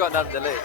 got nothing to lose.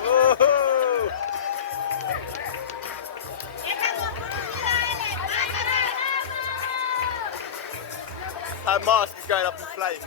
Her mask is going up in flames.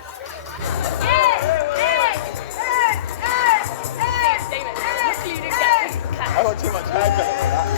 I got too much hair going on that.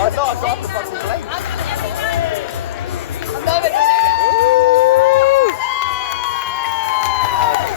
I thought I got the fucking flames.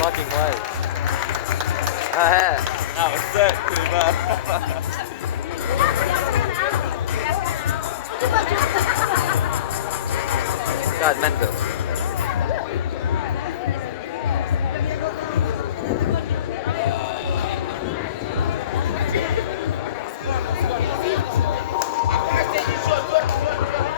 Fucking way. Her hair. That was sick, pretty bad. This guy's mental.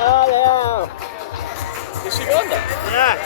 Oh yeah. Is she gone then? Yeah.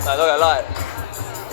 No, not gonna lie.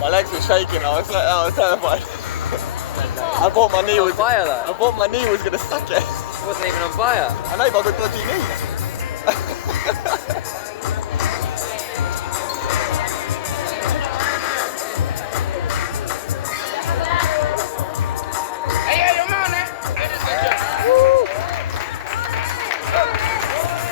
My legs were shaking. I was terrified. I thought my knee was fire though. I thought my knee was gonna suck it. It wasn't even on fire. I know, but I've got dodgy knees.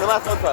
No más otra.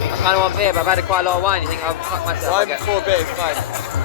I kind of want beer, but I've had quite a lot of wine. You think I'll fuck myself? Wine before beer is fine.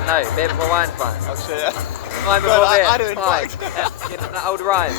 No, beer before wine's fine. Oh shit, yeah. Wine before beer. I do in fine. fact. Yeah, you know that old rhyme.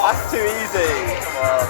That's too easy. Come on.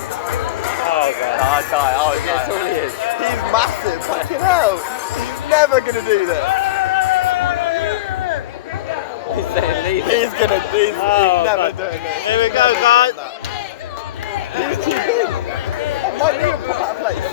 Oh god. I'd die. I would die. That's all he is. He's massive. Fucking hell. He's never gonna do this. He's saying leave. He's gonna do this. He's never doing this. Here we go, guys. He's too big. My knee will pop out of place.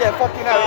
Yeah, fucking hell.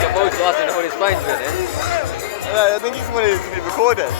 Your boy's lasting all his phones with it. Yeah, I think he's wanted to be recorded.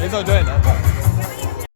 He's not doing that.